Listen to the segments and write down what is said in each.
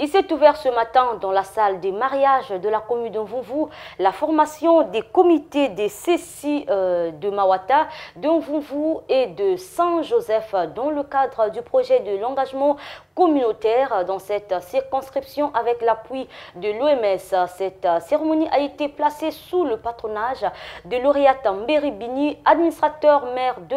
Il s'est ouvert ce matin dans la salle des mariages de la commune de Mvumvu la formation des comités des CECI de Mawata, de Mvumvu et de Saint-Joseph dans le cadre du projet de l'engagement communautaire dans cette circonscription avec l'appui de l'OMS. Cette cérémonie a été placée sous le patronage de lauréate Mberi Bini, administrateur maire de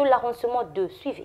l'arrondissement de Suivi.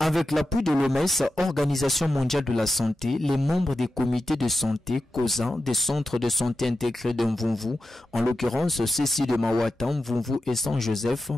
Avec l'appui de l'OMS, Organisation mondiale de la santé, les membres des comités de santé causant des centres de santé intégrés de Mvumvu, en l'occurrence CECI de Mawata, Mvumvu et Saint-Joseph,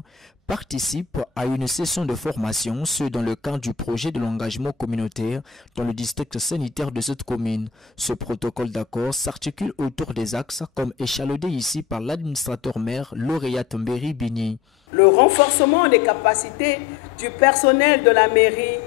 participent à une session de formation, ce dans le cadre du projet de l'engagement communautaire dans le district sanitaire de cette commune. Ce protocole d'accord s'articule autour des axes comme échafaudé ici par l'administrateur maire lauréate Mberi Bini. Le renforcement des capacités du personnel de la mairie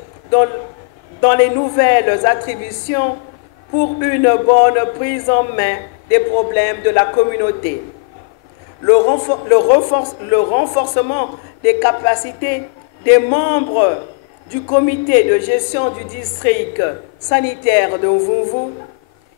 dans les nouvelles attributions pour une bonne prise en main des problèmes de la communauté. Le renforcement des capacités des membres du comité de gestion du district sanitaire de Mvumvu.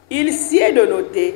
Il s'y est de noter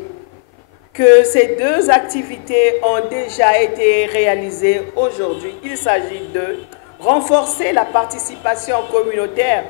que ces deux activités ont déjà été réalisées aujourd'hui. Il s'agit de renforcer la participation communautaire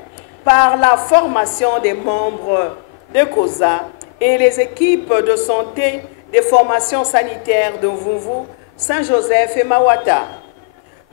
par la formation des membres de COSA et les équipes de santé des formations sanitaires de Mvumvu, Saint-Joseph et Mawata.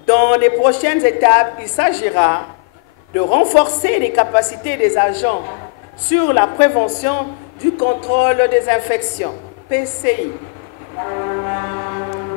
Dans les prochaines étapes, il s'agira de renforcer les capacités des agents sur la prévention du contrôle des infections, PCI,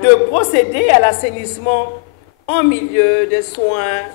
de procéder à l'assainissement en milieu de soins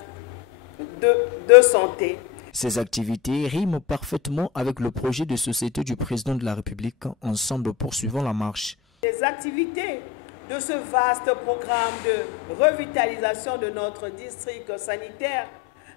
de santé. Ces activités riment parfaitement avec le projet de société du président de la République, Ensemble poursuivant la marche. Les activités de ce vaste programme de revitalisation de notre district sanitaire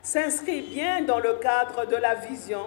s'inscrivent bien dans le cadre de la vision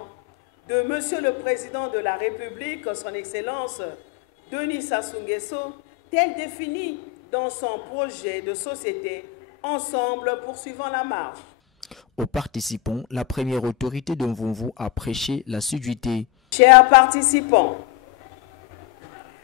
de Monsieur le Président de la République, son Excellence Denis Sassou Nguesso, tel défini dans son projet de société Ensemble poursuivant la marche. Aux participants, la première autorité de Mvumvu a prêché l'assiduité. Chers participants,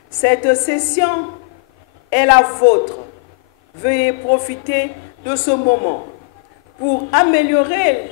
cette session est la vôtre. Veuillez profiter de ce moment pour améliorer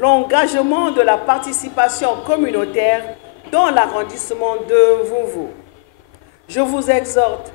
l'engagement de la participation communautaire dans l'arrondissement de Mvumvu. Je vous exhorte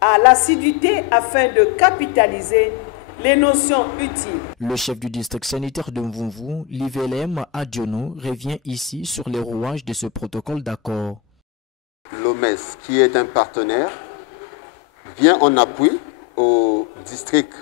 à l'assiduité afin de capitaliser les notions utiles. Le chef du district sanitaire de Mvumvu, Livelem Adjono, revient ici sur les rouages de ce protocole d'accord. L'OMS, qui est un partenaire, vient en appui au district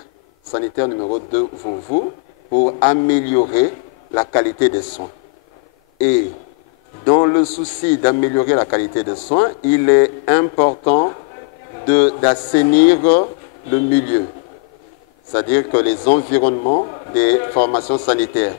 sanitaire numéro 2 Mvumvu pour améliorer la qualité des soins. Et dans le souci d'améliorer la qualité des soins, il est important d'assainir le milieu, c'est-à-dire que les environnements des formations sanitaires.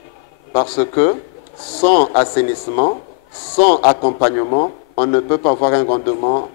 Parce que sans assainissement, sans accompagnement, on ne peut pas avoir un rendement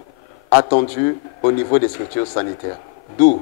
attendu au niveau des structures sanitaires. D'où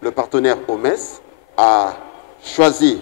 le partenaire OMS a choisi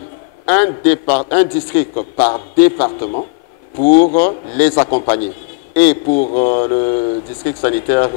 un district par département pour les accompagner. Et pour le district sanitaire,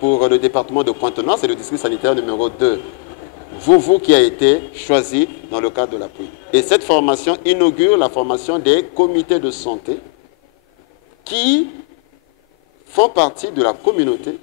pour le département de Pointe-Noire, c'est le district sanitaire numéro 2, Mvumvu, qui a été choisi dans le cadre de l'appui. Et cette formation inaugure la formation des comités de santé qui font partie de la communauté.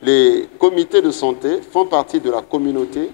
Les comités de santé font partie de la communauté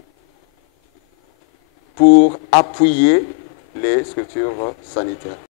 pour appuyer les structures sanitaires.